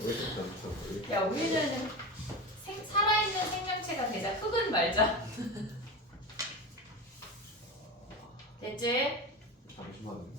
왜 이렇게 잘못하고 야 우리는 살아있는 생명체가 되자. 흑은 말자. 됐지? 잠시만요.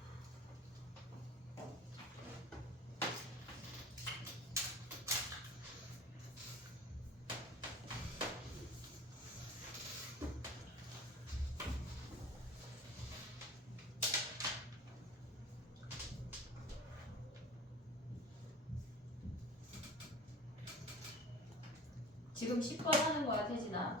지금 10번 하는 거야 태진아.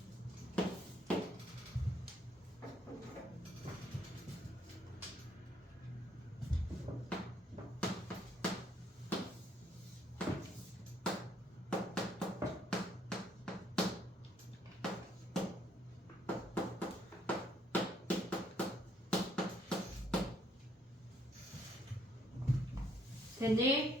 됐니?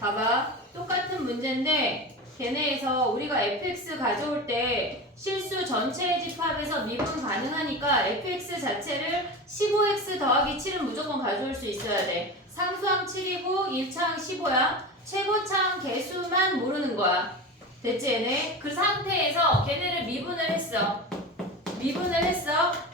봐봐. 똑같은 문제인데 걔네에서 우리가 fx 가져올 때 실수 전체의 집합에서 미분 가능하니까 fx 자체를 15x 더하기 7은 무조건 가져올 수 있어야 돼. 상수항 7이고 1차항 15야. 최고차항 개수만 모르는 거야. 됐지 얘네? 그 상태에서 걔네를 미분을 했어.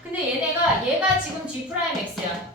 근데 얘가 지금 G'X야.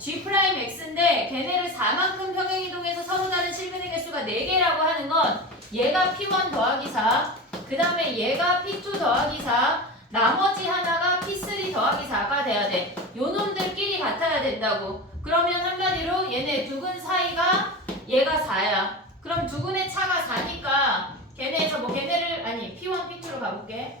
G'X인데 걔네를 4만큼 평행이동해서 서로 다른 실근의 개수가 4개라고 하는 건 얘가 P1 더하기 4, 그 다음에 얘가 P2 더하기 4, 나머지 하나가 P3 더하기 4가 돼야 돼. 요 놈들끼리 같아야 된다고. 그러면 한마디로 얘네 두근 사이가 얘가 4야. 그럼 두근의 차가 4니까 걔네에서 걔네를 P1, P2로 가볼게.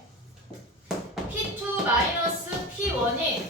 P2 마이너스 P1이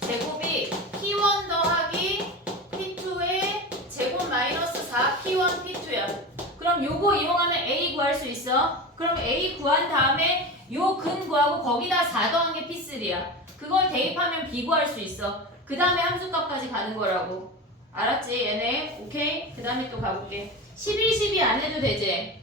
제곱이 P1 더하기 P2의 제곱 마이너스 4 P1 P2야. 그럼 요거 이용하면 A 구할 수 있어. 그럼 A 구한 다음에 요 근 구하고 거기다 4 더한 게 P3야. 그걸 대입하면 B 구할 수 있어. 그 다음에 함수값까지 가는 거라고. 알았지 얘네? 오케이? 그 다음에 또 가볼게. 11, 12 안 해도 되지?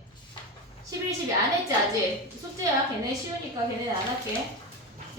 11, 12 안 했지 아직? 숙제야. 걔네 쉬우니까 걔네는 안 할게.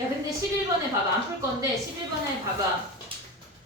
야 근데 11번에 봐봐. 안 풀 건데 11번에 봐봐.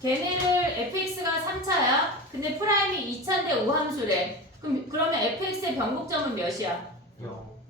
걔네를 fx가 3차야. 근데 프라임이 2차인데 5함수래. 그러면 fx의 변곡점은 몇이야?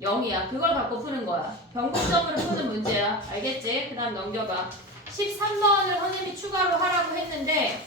0이야. 그걸 갖고 푸는 거야. 변곡점으로 푸는 문제야. 알겠지? 그 다음 넘겨봐. 13번을 선생님이 추가로 하라고 했는데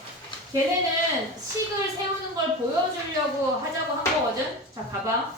걔네는 식을 세우는 걸 보여주려고 하자고 한 거거든. 자 봐봐.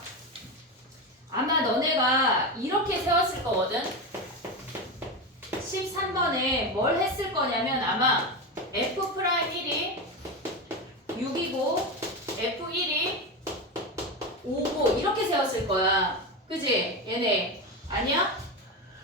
아마 너네가 이렇게 세웠을 거거든. 13번에 뭘 했을 거냐면 아마 f'1이 6이고 F1이 5고 이렇게 세웠을 거야. 그지? 얘네 아니야?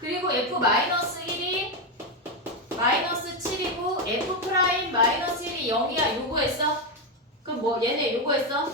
그리고 F-1이 -7이고 F'-1이 0이야. 요거했어? 그럼 뭐 얘네 요거했어?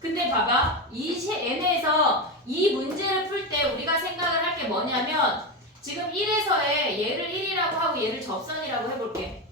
근데 봐봐. 얘네에서 이 문제를 풀 때 우리가 생각을 할 게 뭐냐면 지금 1에서의 얘를 1이라고 하고 얘를 접선이라고 해볼게.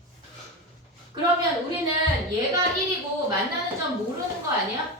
그러면 우리는 얘가 1이고 만나는 점 모르는 거 아니야?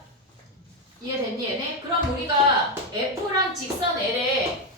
이해됐니 얘네? 그럼 우리가 F랑 직선 L의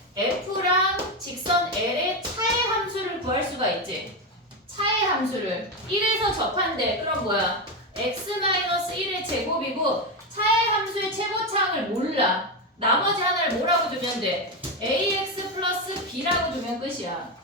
차의 함수를 구할 수가 있지. 차의 함수를 1에서 접한대. 그럼 뭐야? x-1의 제곱이고 차의 함수의 최고차항을 몰라. 나머지 하나를 뭐라고 두면 돼? ax 플러스 b라고 두면 끝이야.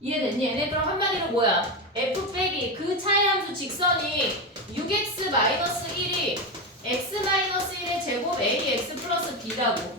이해됐니 얘네? 그럼 한마디로 뭐야? f 빼기 그 차의 함수 직선이 6x-1이 x-1의 제곱 ax 플러스 b라고.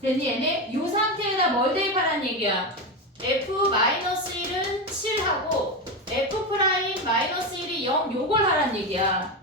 됐니 얘네? 이 상태에다 뭘 대입하라는 얘기야? f-1은 7하고 f'-1이 0 요걸 하라는 얘기야.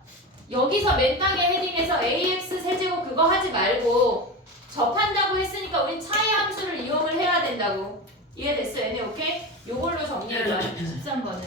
여기서 맨 땅에 헤딩해서 ax 세제곱 그거 하지 말고 접한다고 했으니까 우린 차의 함수를 이용을 해야 된다고. 이해됐어 얘네? 오케이? 요걸로 정리해봐. 13번은.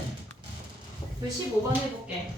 그 15번 해볼게.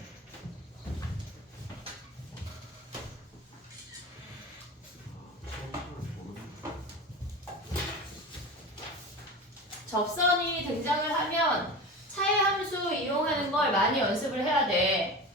접선이 등장을 하면 차의 함수 이용하는 걸 많이 연습을 해야 돼.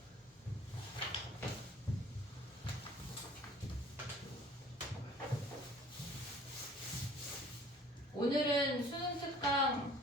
오늘은 수능 특강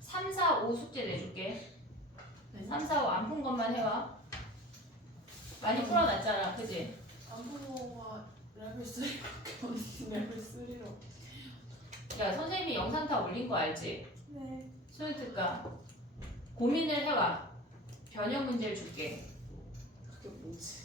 3, 4, 5 숙제 내줄게. 3, 4, 5 안 푼 것만 해와. 많이 풀어놨잖아. 그지? 안부모가 레벨 3밖에 없는데 레벨 3로. 야 선생님이 영상 다 올린 거 알지? 네. 수능 특강 고민을 해와. 변형 문제를 줄게. 그게 뭐지?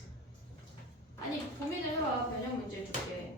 아니 고민을 해와. 변형 문제를 줄게.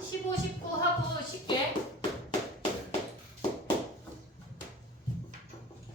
15, 19 하고 쉽게.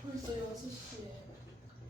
벌써 6시에.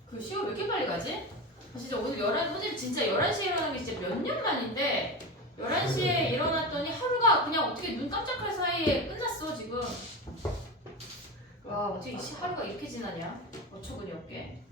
그 시간 왜 이렇게 빨리 가지? 아, 진짜 오늘 11, 선생님 진짜 11시에 일어나는 게 진짜 몇 년 만인데 11시에 일어났더니 하루가 그냥 어떻게 눈 깜짝할 사이에 끝났어 지금. 와 어떻게 하루가 이렇게 지나냐? 어처구니 없게.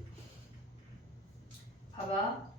봐봐.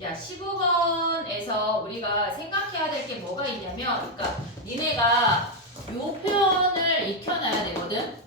야 15번에서 우리가 생각해야 될 게 뭐가 있냐면 그러니까 니네가 요 표현을 익혀놔야 되거든.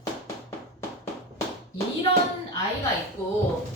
이런 아이가 있고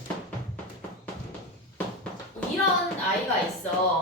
이런 아이가 있어.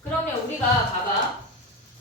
그러면 우리가 봐봐.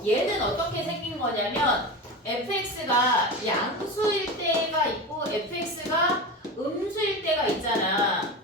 얘는 어떻게 생긴 거냐면 fx가 양수일 때가 있고 fx가 음수일 때가 있잖아.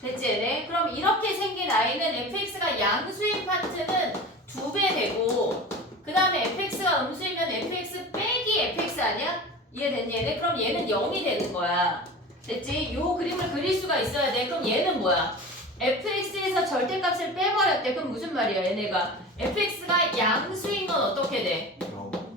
됐지 얘네? 그럼 이렇게 생긴 아이는 fx가 양수인 파트는 2배 되고 그 다음에 fx가 음수이면 fx 빼기 fx 아니야? 이해됐니 얘네? 그럼 얘는 0이 되는 거야. 됐지? 요 그림을 그릴 수가 있어야 돼. 그럼 얘는 뭐야? fx에서 절대값을 빼버렸대. 그럼 무슨 말이야 얘네가? fx가 양수인 건 어떻게 돼?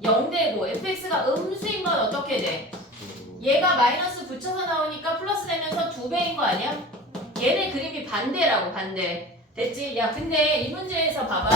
0 되고 fx가 음수인 건 어떻게 돼? 얘가 마이너스 붙여서 나오니까 플러스 되면서 2배인 거 아니야? 얘네 그림이 반대라고 반대. 됐지? 야 근데 이 문제에서 봐봐.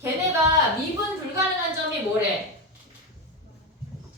걔네가 미분 불가능한 점이 뭐래?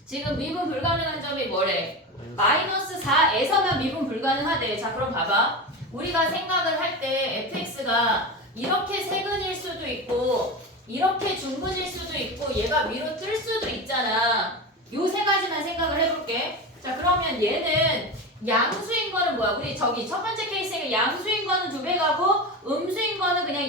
지금 미분 불가능한 점이 뭐래? 마이너스 4에서만 미분 불가능하대. 자 그럼 봐봐. 우리가 생각을 할 때 fx가 이렇게 세근일 수도 있고 이렇게 중근일 수도 있고 얘가 위로 뜰 수도 있잖아. 요 세 가지만 생각을 해볼게. 자 그러면 얘는 양수인 거는 뭐야? 우리 저기 첫 번째 케이스에 양수인 거는 2배 가고 음수인 거는 그냥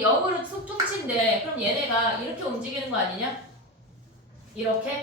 0으로 툭 퉁친대. 그럼 얘네가 이렇게 움직이는 거 아니냐? 이렇게?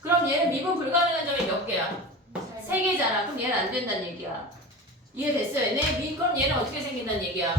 그럼 얘는 미분 불가능한 점이 몇 개야? 3개잖아. 그럼 얘는 안 된다는 얘기야. 이해됐어요? 얘네? 그럼 얘는 어떻게 생긴다는 얘기야?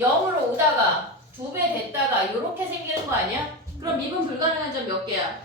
0으로 오다가 2배 됐다가 이렇게 생기는 거 아니야? 그럼 미분 불가능한 점 몇 개야?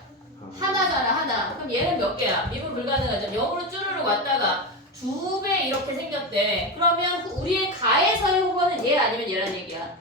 하나잖아 하나. 그럼 얘는 몇 개야? 미분 불가능한 점 0으로 쭈르륵 왔다가 2배 이렇게 생겼대. 그러면 우리의 가에서의 후보는 얘 아니면 얘란 얘기야.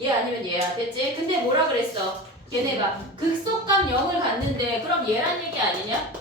얘 아니면 얘야. 됐지? 근데 뭐라 그랬어? 걔네 봐. 극속감 0을 갖는데 그럼 얘란 얘기 아니냐?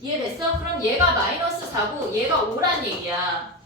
이해됐어? 그럼 얘가 마이너스 4고 얘가 5란 얘기야.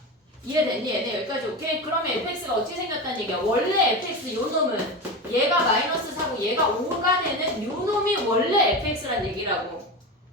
이해됐니? 얘네 여기까지 오케이? 그러면 fx가 어떻게 생겼다는 얘기야? 원래 fx 요 놈은 얘가 마이너스 4고 얘가 5가 되는 요 놈이 원래 fx란 얘기라고.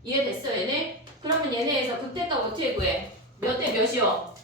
이해됐어 얘네? 그러면 얘네에서 극대값 어떻게 구해? 몇 대 몇이요?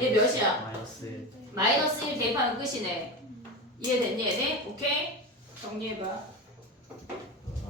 얘 몇이야? 마이너스 1. 마이너스 1 대입하면 끝이네. 이해됐니 얘네? 오케이? 정리해봐.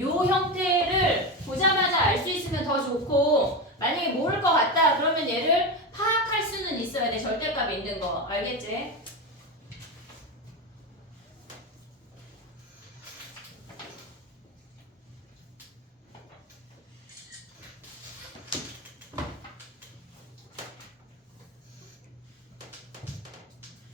요 형태를 보자마자 알 수 있으면 더 좋고 만약에 모를 것 같다 그러면 얘를 파악할 수는 있어야 돼. 절대값 있는 거 알겠지?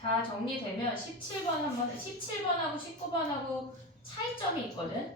다 정리되면 17번 한번 17번하고 19번하고 차이점이 있거든.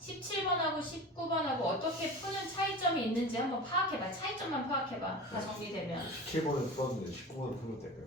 17번하고 19번하고 어떻게 푸는 차이점이 있는지 한번 파악해봐. 차이점만 파악해봐. 다 정리되면 17번을 풀었는데 19번을 풀면 될까요?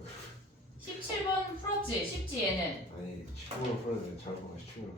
17번 풀었지? 쉽지 얘는. 아니 19번을 풀었는데 잘못 17번을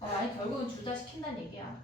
풀었어. 아니 결국은 둘 다 시킨다는 얘기야.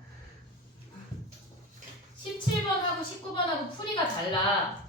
17번하고 19번하고 풀이가 달라.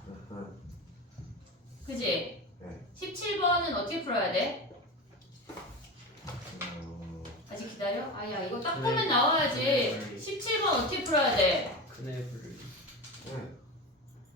그지? 네. 17번은 어떻게 풀어야 돼? 아직 기다려? 아야 이거 딱 보면 나와야지. 17번 어떻게 풀어야 돼? 근의 분류. 네.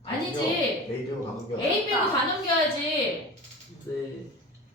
아니지. A 빼고 다 넘겨. A 빼고 다 넘겨야지. 네.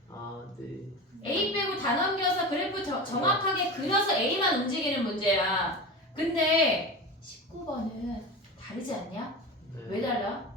아, 네. A 빼고 다 넘겨서 그래프 정확하게 그려서 A만 움직이는 문제야. 근데 19번은 다르지 않냐? 네. 왜 달라?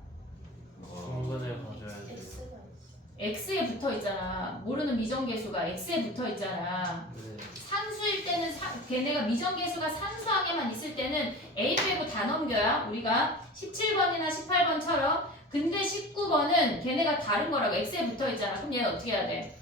분근을 가져야 돼. X가 있어. X에 붙어 있잖아. 모르는 미정계수가 X에 붙어 있잖아. 네. 산수일 때는 걔네가 미정계수가 산수항에만 있을 때는 A 빼고 다 넘겨야 우리가 17번이나 18번처럼. 근데 19번은 걔네가 다른 거라고. X에 붙어 있잖아. 그럼 얘는 어떻게 해야 돼?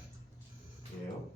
얘요?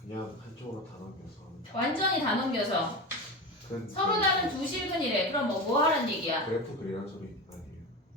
그냥 한쪽으로 다 넘겨서 하는 거. 완전히 다 넘겨서 서로 다른 두 실근이래. 그럼 뭐 하란 얘기야? 그래프 그리란 소리 아니에요?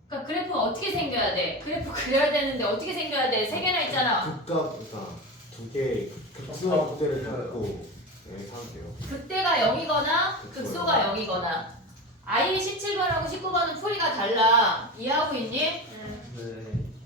그러니까 그래프가 어떻게 생겨야 돼? 그래프 그려야 되는데 어떻게 생겨야 돼? 세 개나 있잖아. 극값 그러니까 두개 극수와 극대를 갖고 하면 돼요. 극대가 0이거나 극소가 0이거나. 아예 17번하고 19번은 풀이가 달라. 이해하고 있니? 네.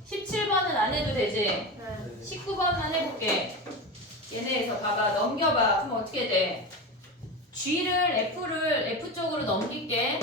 17번은 안 해도 되지? 네. 19번만 해볼게. 얘네에서 봐봐. 넘겨봐. 그럼 어떻게 돼? G를 F를 F 쪽으로 넘길게.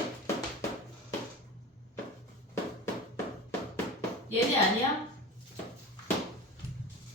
얘네 아니야?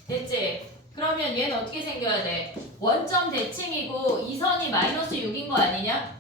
됐지? 그러면 얘는 어떻게 생겨야 돼? 원점 대칭이고 이 선이 마이너스 6인 거 아니냐?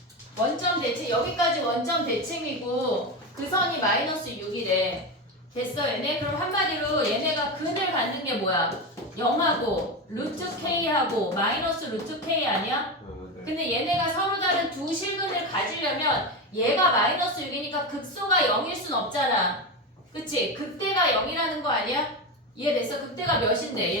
원점 대칭, 여기까지 원점 대칭이고 그 선이 마이너스 6이래. 됐어 얘네? 그럼 한마디로 얘네가 근을 갖는 게 뭐야? 0하고 루트 K하고 마이너스 루트 K 아니야? 네. 근데 얘네가 서로 다른 두 실근을 가지려면 얘가 마이너스 6이니까 극소가 0일 순 없잖아. 그치? 극대가 0이라는 거 아니야? 이해됐어? 극대가 몇인데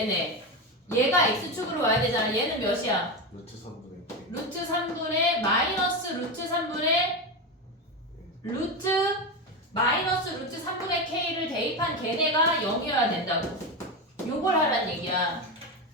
얘네? 얘가 x축으로 와야 되잖아. 얘는 몇이야? 루트 3분의 K. 루트 3분의 마이너스 루트 3분의 루트 마이너스 루트 3분의 k를 대입한 걔네가 0이어야 된다고. 요걸 하란 얘기야.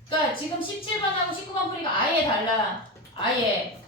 그러니까 지금 17번하고 19번 풀이가 아예 달라. 아예.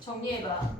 정리해봐.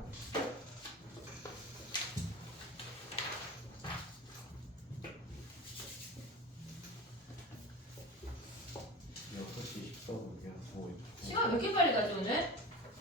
6시 14분 그냥 보고 있고. 시간 왜 이렇게 빨리 가지 오늘?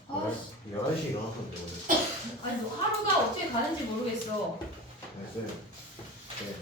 아, 11시 일어났으면 되거든. 아니 너 하루가 어떻게 가는지 모르겠어. 네, 쌤. 네.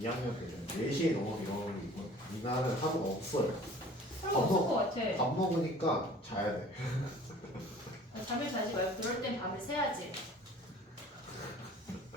2학년 때는 4시에 넘어서 일어나는 이건 이날은 하루가 없어요. 하루가 없을 것 같아. 밥 먹으니까 자야 돼. 잠을 자지 말고 그럴 땐 밤을 새야지.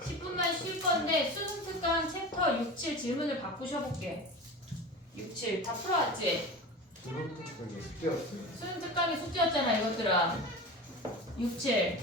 10분만 쉴 건데 수능 특강 챕터 6, 7 질문을 바꾸셔볼게. 6, 7 다 풀어왔지? 그런 특강이 숙제였어요. 수능 특강이 숙제였잖아 이것들아. 67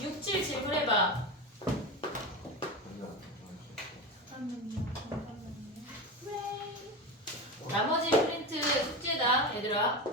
67 질문해봐. 나머지 프린트 숙제다 얘들아.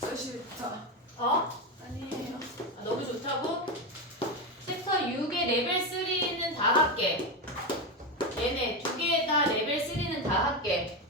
저 싫다. 어? 아니에요. 아, 너무 좋다고? 챕터 6의 레벨 3는 다 할게. 얘네 두 개 다 레벨 3는 다 할게.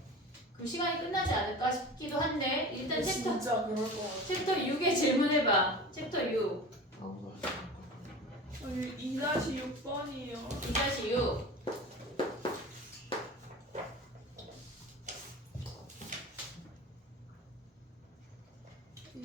그 시간이 끝나지 않을까 싶기도 한데 일단 챕터 진짜 그럴 것 같아. 챕터 6에 질문해봐. 챕터 6 아무도 하지 않고. 2-6번이요. 2-6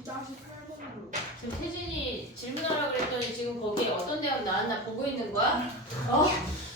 2-8번으로. 지금 태진이 질문하라 그랬더니 지금 거기에 어떤 대학 나왔나 보고 있는 거야? 어?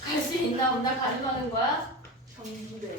갈 수 있나 없나 가늠하는 거야? 경기대.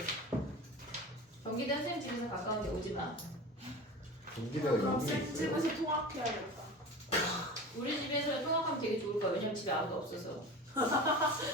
경기대 선생님 집에서 가까운데 오지 마. 경기대가 그럼 여기 쌤 있어요. 집에서 통학해야겠다. 우리 집에서 통학하면 되게 좋을 거야. 왜냐면 집에 아무도 없어서.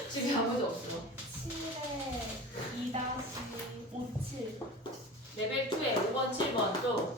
집에 아무도 없어. 7에 2-57 레벨 2에 5번, 7번 또.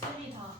3이 다.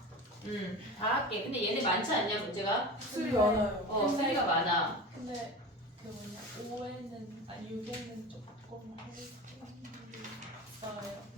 다 할게. 근데 얘네 많지 않냐 문제가? 술이 많아요. 수리가 많아. 근데 그 뭐냐 5에는 6에는 조금 어려워요.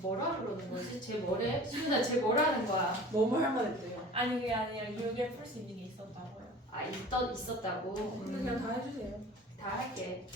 뭐라 그러는 거지? 쟤 뭐래? 수윤아 쟤 뭐라는 거야? 너무 할만했대요. 아니 그게 아니라 6에 풀 수 있는 게 있었다고요. 아 있었다고? 근데 그냥 다 해주세요. 다 할게.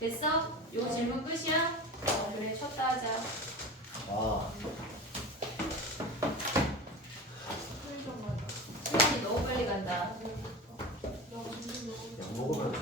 됐어? 요 질문 끝이야? 그래 쳤다 하자. 아 술이 좀 많아. 시간이 너무 빨리 간다. 약 먹으면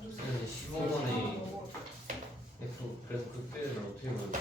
근데 15번에 그래서 그때는 어떻게 보였지?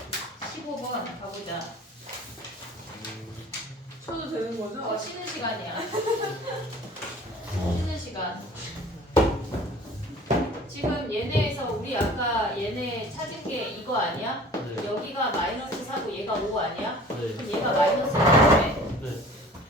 15번 가보자. 쳐도 되는 거죠? 쉬는 시간이야. 쉬는 시간. 지금 얘네에서 우리 아까 얘네 찾은 게 이거 아니야? 네. 여기가 마이너스 4고 얘가 5 아니야? 네. 그럼 얘가 마이너스 4네? 네.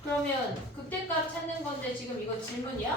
그러면 극대값 찾는 건데 지금 이거 질문이야?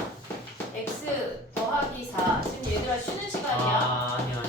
x 더하기 4. 지금 얘들아 쉬는 시간이야? 아 아니요.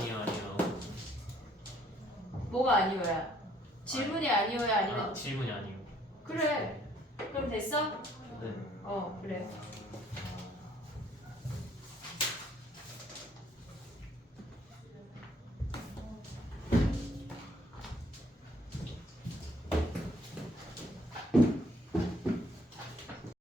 뭐가 아니오야? 질문이 아니오야 아니면 아 질문이 아니요. 그래. 그럼 됐어? 네. 그래.